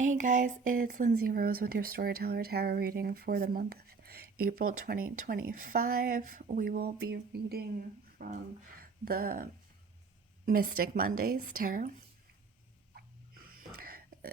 Hey guys, it's Lindsey Rose with your Storyteller Tarot reading for the month of April 2025. We will be reading from the Mystic Mondays Tarot.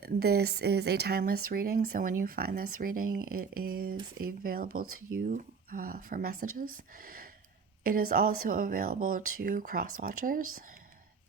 This is a timeless reading, so when you find this reading, it is available to you for messages. It is also available to cross-watchers.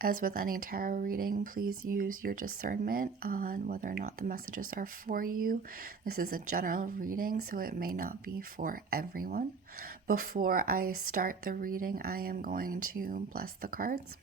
As with any tarot reading, please use your discernment on whether or not the messages are for you. This is a general reading, so it may not be for everyone. Before I start the reading, I am going to bless the cards.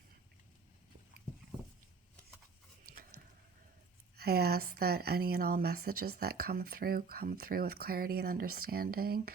I ask that any and all messages that come through with clarity and understanding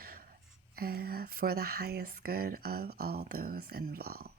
for the highest good of all those involved.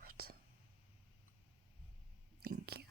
Thank you.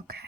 Okay.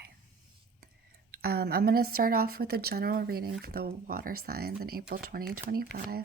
I'm going to start off with a general reading for the water signs in April 2025.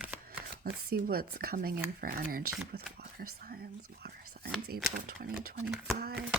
Let's see what's coming in for energy with water signs. Water signs, April 2025.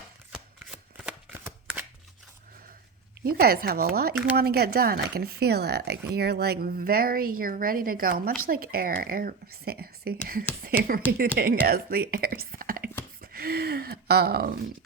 You guys have a lot you want to get done. I can feel it. You're ready to go. Much like air. Same reading as the air signs.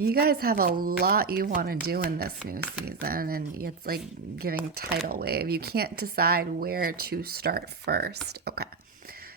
You guys have a lot you want to do in this new season, and it's like giving tidal wave. You can't decide where to start first. Okay.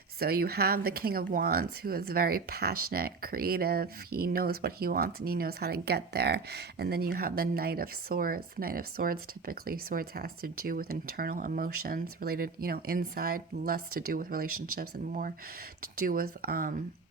So you have the King of Wands, who is very passionate, creative. He knows what he wants and he knows how to get there. And then you have the Knight of Swords. The Knight of Swords, typically swords has to do with internal emotions related, inside, less to do with relationships and more to do with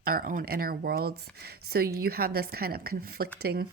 our own inner worlds. So you have this kind of conflicting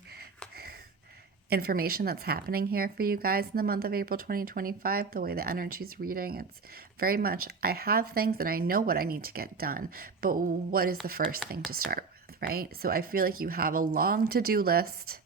information that's happening here for you guys in the month of April 2025. The way the energy's reading, it's very much, I have things and I know what I need to get done, but what is the first thing to start with, right? So I feel like you have a long to-do list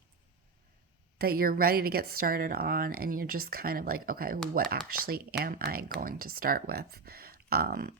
that you're ready to get started on, and you're just kind of like, okay, what actually am I going to start with?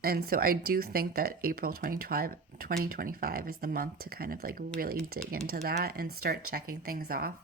And so I do think that April 2025 is the month to kind of like really dig into that and start checking things off.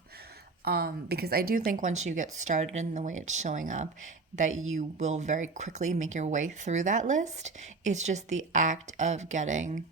Because I do think once you get started in the way it's showing up, that you will very quickly make your way through that list. It's just the act of getting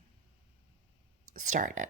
started.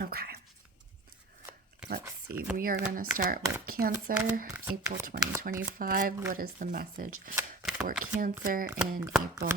Okay. Let's see. We are going to start with Cancer, April 2025. What is the message for Cancer in April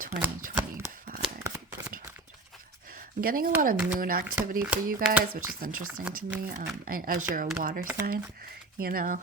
2025? I'm getting a lot of moon activity for you guys, which is interesting to me. As you're a water sign, the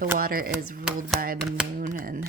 water is ruled by the moon, and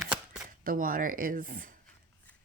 the water is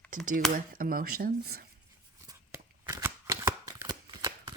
to do with emotions.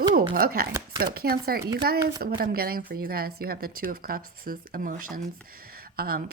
Ooh, okay. So Cancer, you guys, what I'm getting for you guys, you have the Two of Cups. This is emotions.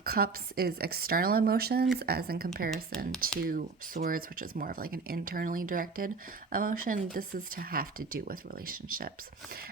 Cups is external emotions, as in comparison to Swords, which is more of like an internally directed emotion. This is to have to do with relationships.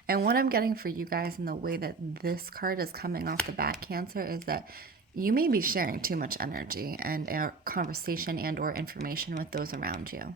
And what I'm getting for you guys in the way that this card is coming off the bat, Cancer, is that you may be sharing too much energy and conversation and or information with those around you.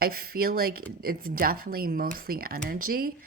I feel like it's definitely mostly energy,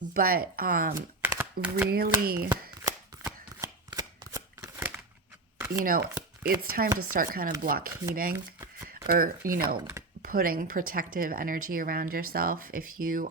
but really, it's time to start kind of blockading or, putting protective energy around yourself. If you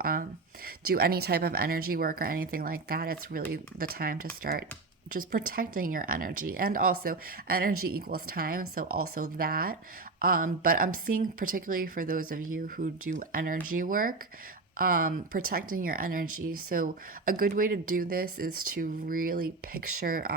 do any type of energy work or anything like that, it's really the time to start just protecting your energy. And also energy equals time, so also that. But I'm seeing, particularly for those of you who do energy work, protecting your energy. So a good way to do this is to really picture,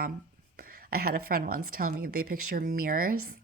I had a friend once tell me they picture mirrors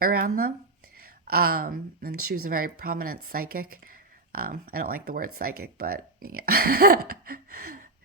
around them. And she was a very prominent psychic. I don't like the word psychic, but yeah.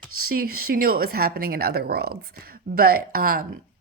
She knew what was happening in other worlds. But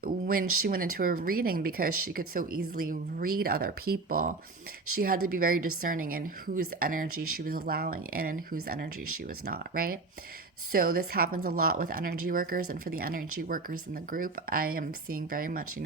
when she went into a reading, because she could so easily read other people, she had to be very discerning in whose energy she was allowing in and whose energy she was not, right? So this happens a lot with energy workers, and for the energy workers in the group, I am seeing very much,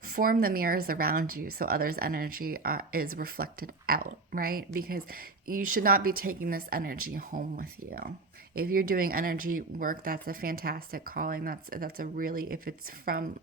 form the mirrors around you so others' energy is reflected out, right? Because you should not be taking this energy home with you. If you're doing energy work, that's a fantastic calling. That's a really, if it's from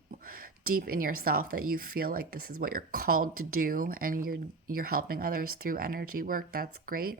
deep in yourself that you feel like this is what you're called to do, and you're helping others through energy work, that's great.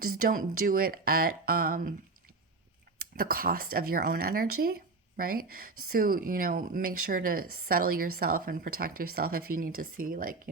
Just don't do it at the cost of your own energy, right? So, make sure to settle yourself and protect yourself if you need to see, like,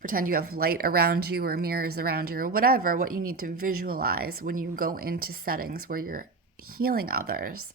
pretend you have light around you or mirrors around you or whatever, what you need to visualize when you go into settings where you're healing others.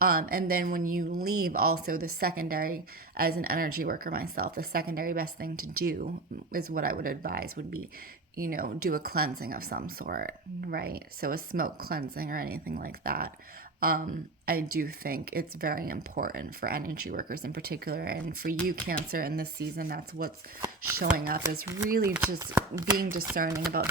And then when you leave, also the secondary, as an energy worker myself, the secondary best thing to do is what I would advise would be, do a cleansing of some sort, right? So a smoke cleansing or anything like that. I do think it's very important for energy workers in particular, and for you, Cancer, in this season, that's what's showing up, is really just being discerning about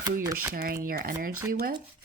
who you're sharing your energy with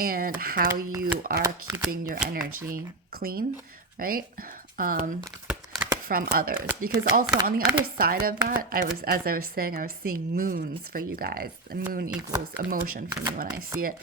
and how you are keeping your energy clean, right? From others. Because also on the other side of that, as I was saying, I was seeing moons for you guys. The moon equals emotion for me when I see it.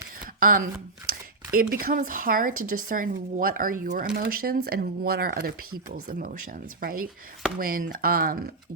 It becomes hard to discern what are your emotions and what are other people's emotions, right? When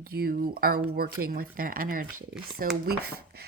you are working with their energy. So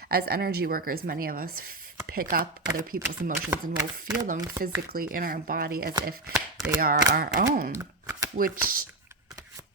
as energy workers, many of us pick up other people's emotions and we'll feel them physically in our body as if they are our own, which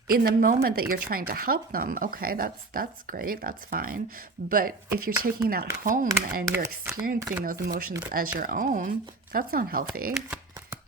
in the moment that you're trying to help them, okay, that's great, that's fine. But if you're taking that home and you're experiencing those emotions as your own, that's not healthy.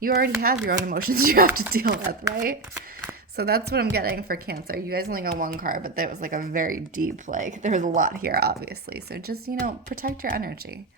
You already have your own emotions you have to deal with, right? So that's what I'm getting for Cancer. You guys only got one card, but that was like a very deep, there was a lot here, obviously. So just, protect your energy.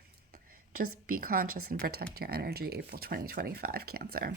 Just be conscious and protect your energy, April 2025, Cancer.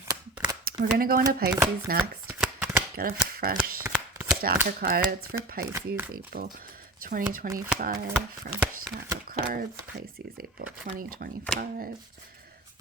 We're going to go into Pisces next. Got a fresh stack of cards for Pisces, April 2025. Fresh stack of cards, Pisces, April 2025.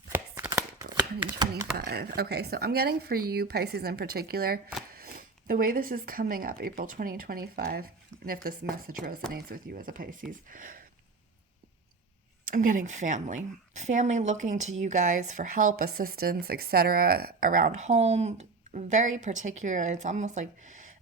Pisces, April 2025. Okay, so I'm getting for you, Pisces in particular, the way this is coming up, April 2025, and if this message resonates with you as a Pisces, I'm getting family. Family looking to you guys for help, assistance, etc. around home. Very particular. It's almost like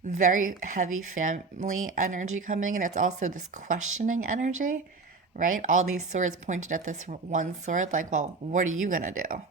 very heavy family energy coming, and it's also this questioning energy, right? All these swords pointed at this one sword, like, well, what are you gonna do?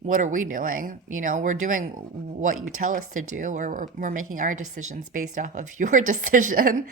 What are we doing? We're doing what you tell us to do, or we're making our decisions based off of your decision,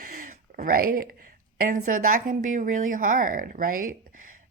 right? And so that can be really hard, right?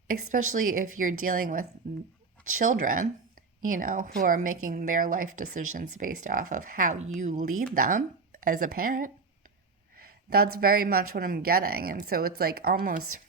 Especially if you're dealing with children, who are making their life decisions based off of how you lead them as a parent. That's very much what I'm getting. And so it's like almost,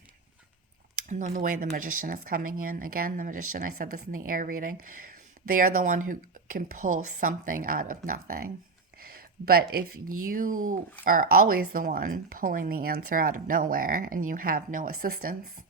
and then the way the Magician is coming in, again, the Magician, I said this in the air reading, they are the one who can pull something out of nothing. But if you are always the one pulling the answer out of nowhere and you have no assistance,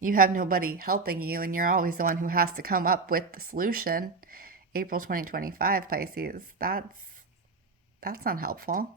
you have nobody helping you, and you're always the one who has to come up with the solution, April 2025, Pisces, that's not helpful,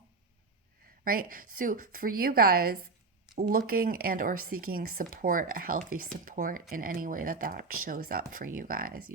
right? So for you guys, looking and or seeking support, a healthy support in any way that shows up for you guys,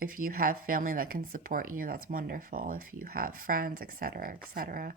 if you have family that can support you, that's wonderful. If you have friends, etc., etc.,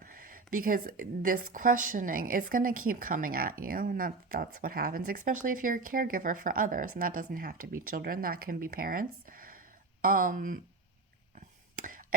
because this questioning is going to keep coming at you, and that's what happens, especially if you're a caregiver for others, and that doesn't have to be children, that can be parents. I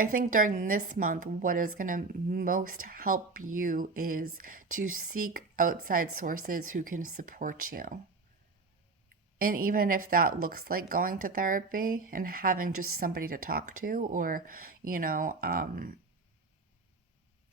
think during this month, what is going to most help you is to seek outside sources who can support you. And even if that looks like going to therapy and having just somebody to talk to, or,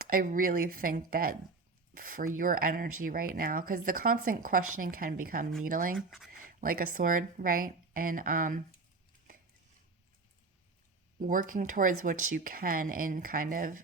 I really think that for your energy right now, because the constant questioning can become needling, like a sword, right? And working towards what you can in kind of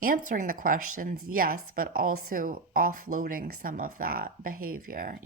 answering the questions, yes, but also offloading some of that behavior,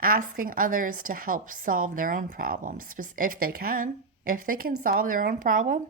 asking others to help solve their own problems, if they can solve their own problem,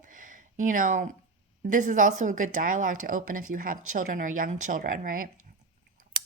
this is also a good dialogue to open if you have children or young children, right?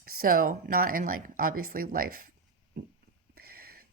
So not in obviously life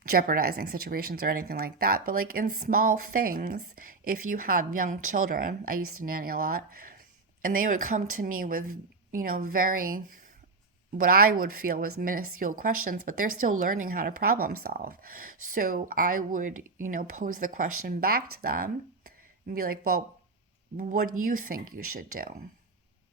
jeopardizing situations or anything like that. But like in small things, if you have young children, I used to nanny a lot, and they would come to me with, very, what I would feel was minuscule questions, but they're still learning how to problem solve. So I would, pose the question back to them and be like, well, what do you think you should do?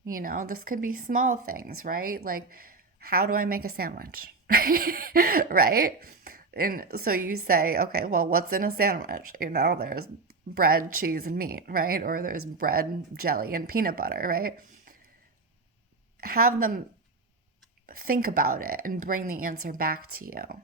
This could be small things, right? Like, how do I make a sandwich? Right? And so you say, okay, well, what's in a sandwich? There's bread, cheese, and meat, right? Or there's bread, jelly, and peanut butter, right? Have them think about it and bring the answer back to you.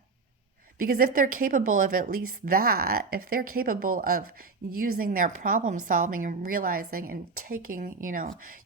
Because if they're capable of at least that, if they're capable of using their problem solving and realizing and taking,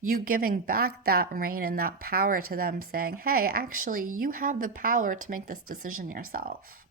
you giving back that reign and that power to them, saying, hey, actually, you have the power to make this decision yourself.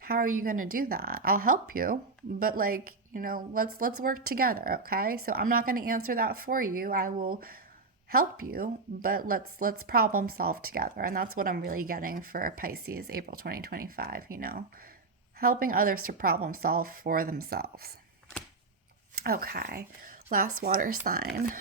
How are you going to do that? I'll help you, but let's work together, okay? So I'm not going to answer that for you. I will help you, but let's problem solve together. And that's what I'm really getting for Pisces, April 2025, helping others to problem solve for themselves. Okay, last water sign,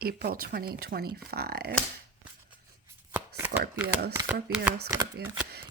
April 2025. Scorpio.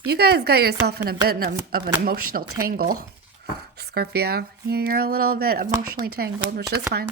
You guys got yourself in a bit of an emotional tangle, Scorpio. You're a little bit emotionally tangled, which is fine.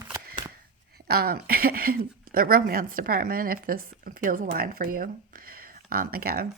The romance department, if this feels aligned for you. Again,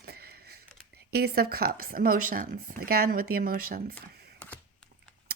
Ace of Cups, emotions. Again, with the emotions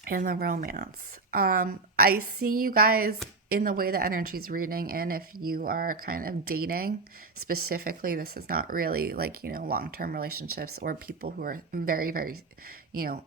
and the romance. I see you guys in the way the energy is reading, and if you are kind of dating specifically, this is not really long-term relationships or people who are very, very,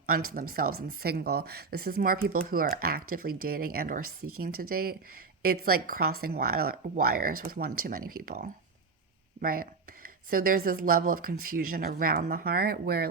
unto themselves and single. This is more people who are actively dating and or seeking to date. It's like crossing wires with one too many people, right? So there's this level of confusion around the heart where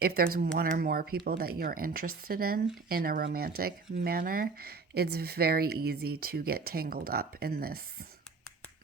if there's one or more people that you're interested in a romantic manner, it's very easy to get tangled up in this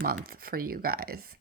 month for you guys.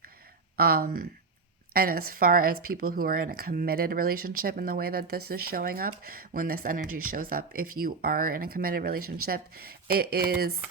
And as far as people who are in a committed relationship, in the way that this is showing up, when this energy shows up, if you are in a committed relationship, it is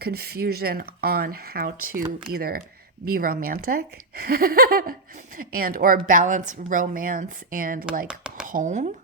confusion on how to either be romantic and or balance romance and home,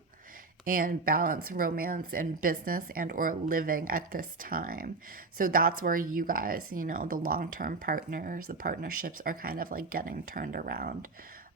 and balance romance and business and or living at this time. So that's where you guys, the long-term partners, the partnerships are kind of getting turned around.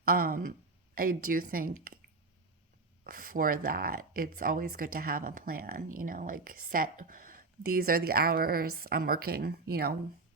I do think for that, it's always good to have a plan, set, these are the hours I'm working,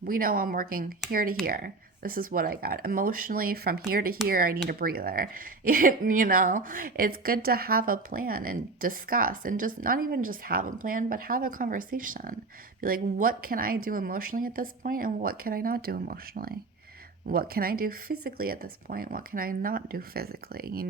we know I'm working here to here. This is what I got. Emotionally, from here to here, I need a breather. It's good to have a plan and discuss, and just not even just have a plan, but have a conversation. Be like, what can I do emotionally at this point, and what can I not do emotionally? What can I do physically at this point? What can I not do physically,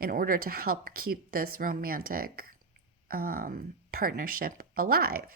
in order to help keep this romantic partnership alive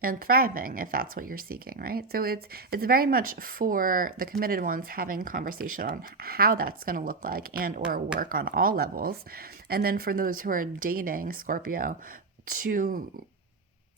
and thriving, if that's what you're seeking, right? So it's very much for the committed ones, having conversation on how that's going to look like and or work on all levels. And then for those who are dating, Scorpio, to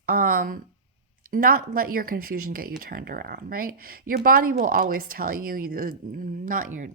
not let your confusion get you turned around, right? Your body will always tell you, not your,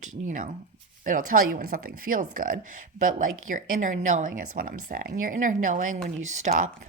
it'll tell you when something feels good, but your inner knowing is what I'm saying. Your inner knowing, when you stop,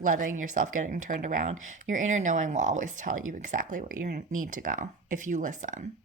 letting yourself getting turned around, your inner knowing will always tell you exactly where you need to go if you listen.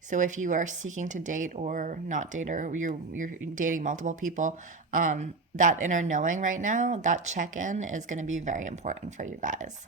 So if you are seeking to date or not date, or you're dating multiple people, that inner knowing right now, that check-in is going to be very important for you guys.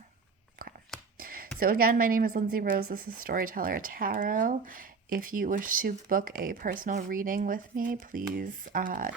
Okay. So again, my name is Lindsey Rose. This is Storyteller Tarot. If you wish to book a personal reading with me, please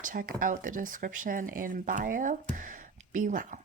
check out the description in bio. Be well.